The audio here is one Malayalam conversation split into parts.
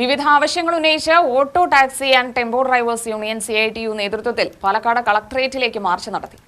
വിവിധ ആവശ്യങ്ങൾ ഉന്നയിച്ച് auto taxi and tempo drivers union CITU നേതൃത്വത്തിൽ പാലക്കാട് കളക്ടറേറ്റിലേക്ക് മാർച്ച് നടത്തി.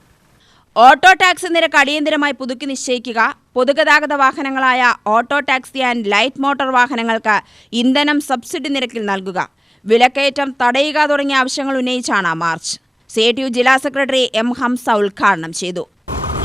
ഓട്ടോ ടാക്സി നിരക്ക് അടിയന്തരമായി പുതുക്കി നിശ്ചയിക്കുക, പൊതുഗതാഗത വാഹനങ്ങളായ auto taxi and light motor വാഹനങ്ങൾക്ക് ഇന്ധനം സബ്സിഡി നിരക്കിൽ നൽകുക, വിലക്കയറ്റം തടയുക തുടങ്ങിയ ആവശ്യങ്ങൾ ഉന്നയിച്ചാണ് മാർച്ച്. CITU ജില്ലാ സെക്രട്ടറി M. ഹംസ ഉദ്ഘാടനം ചെയ്തു.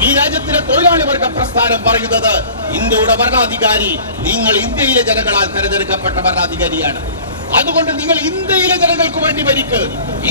ഈ രാജ്യത്തിലെ തൊഴിലാളി വർഗ പ്രസ്ഥാനം പറയുന്നത് ഇന്ത്യയുടെ ഭരണാധികാരി നിങ്ങൾ ഇന്ത്യയിലെ ജനങ്ങളാൽ തെരഞ്ഞെടുക്കപ്പെട്ട ഭരണാധികാരിയാണ്. അതുകൊണ്ട് നിങ്ങൾ ഇന്ത്യയിലെ ജനങ്ങൾക്ക് വേണ്ടി ഭരിക്ക്,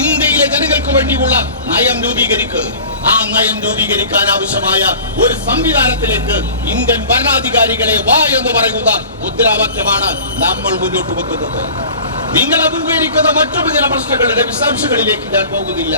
ഇന്ത്യയിലെ ജനങ്ങൾക്ക് വേണ്ടിയുള്ള നയം രൂപീകരിക്ക്. ആ നയം രൂപീകരിക്കാൻ ആവശ്യമായ ഒരു സംവിധാനത്തിലേക്ക് ഇന്ത്യൻ ഭരണാധികാരികളെ വാ എന്ന് പറയുന്ന മുദ്രാവാക്യമാണ് നമ്മൾ മുന്നോട്ട് വെക്കുന്നത്. നിങ്ങൾ അഭിമുഖീകരിക്കുന്ന മറ്റൊരു ചില പ്രശ്നങ്ങളുടെ വിശദാംശങ്ങളിലേക്ക് ഞാൻ പോകുന്നില്ല.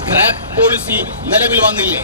സ്ക്രാപ്പ് പോളിസി നിലവിൽ വന്നില്ലേ?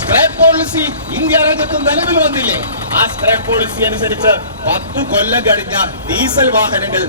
സ്ക്രാപ്പ് പോളിസി ഇന്ത്യ രാജ്യത്ത് നിലവിൽ വന്നില്ലേ? ആ സ്ക്രാപ്പ് പോളിസി അനുസരിച്ച് 10 കൊല്ലം കഴിഞ്ഞ ഡീസൽ വാഹനങ്ങൾ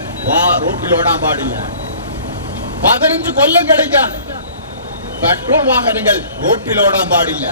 റോഡിലോടാൻ പാടില്ല. 15 കൊല്ലം കഴിഞ്ഞ പെട്രോൾ വാഹനങ്ങൾ റോഡിലോടാൻ പാടില്ല.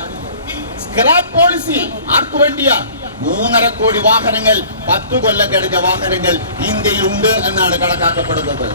സ്ക്രാപ്പ് പോളിസി ആർക്കു വേണ്ടിയാ? 3.5 കോടി വാഹനങ്ങൾ 10 കൊല്ലം കഴിഞ്ഞ വാഹനങ്ങൾ ഇന്ത്യയിൽ ഉണ്ട് എന്നാണ് കണക്കാക്കപ്പെടുന്നത്.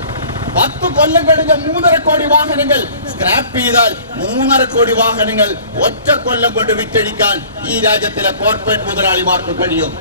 10 കൊല്ലം കഴിഞ്ഞ 3.5 കോടി വാഹനങ്ങൾ സ്ക്രാപ്പ് ചെയ്താൽ 3.5 കോടി വാഹനങ്ങൾ ഒറ്റ കൊല്ലം കൊണ്ട് വിറ്റഴിക്കാൻ ഈ രാജ്യത്തിലെ കോർപ്പറേറ്റ് മുതലാളിമാർക്ക് കഴിയും.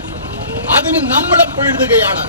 അതിന് നമ്മളെ പിഴുതുകയാണ്,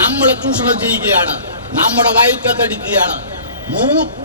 നമ്മളെ ചൂഷണം ചെയ്യുകയാണ്, നമ്മുടെ വയറ്റത്തടിക്കുകയാണ്.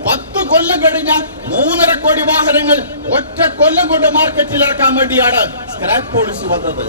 10 കൊല്ലം കഴിഞ്ഞ 3.5 കോടി വാഹനങ്ങൾ ഒറ്റ കൊല്ലം കൊണ്ട് മാർക്കറ്റിൽ ഇറക്കാൻ വേണ്ടിയാണ് സ്ക്രാപ്പ് പോളിസി വന്നത്.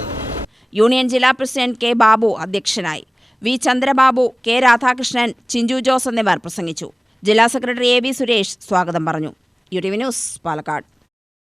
യൂണിയൻ ജില്ലാ പ്രസിഡന്റ് K. ബാബു അധ്യക്ഷനായി. V. ചന്ദ്രബാബു, K. രാധാകൃഷ്ണൻ, ചിഞ്ചു ജോസ് എന്നിവർ പ്രസംഗിച്ചു. ജില്ലാ സെക്രട്ടറി A. V. സുരേഷ് സ്വാഗതം പറഞ്ഞു. UTV news, Palakkad.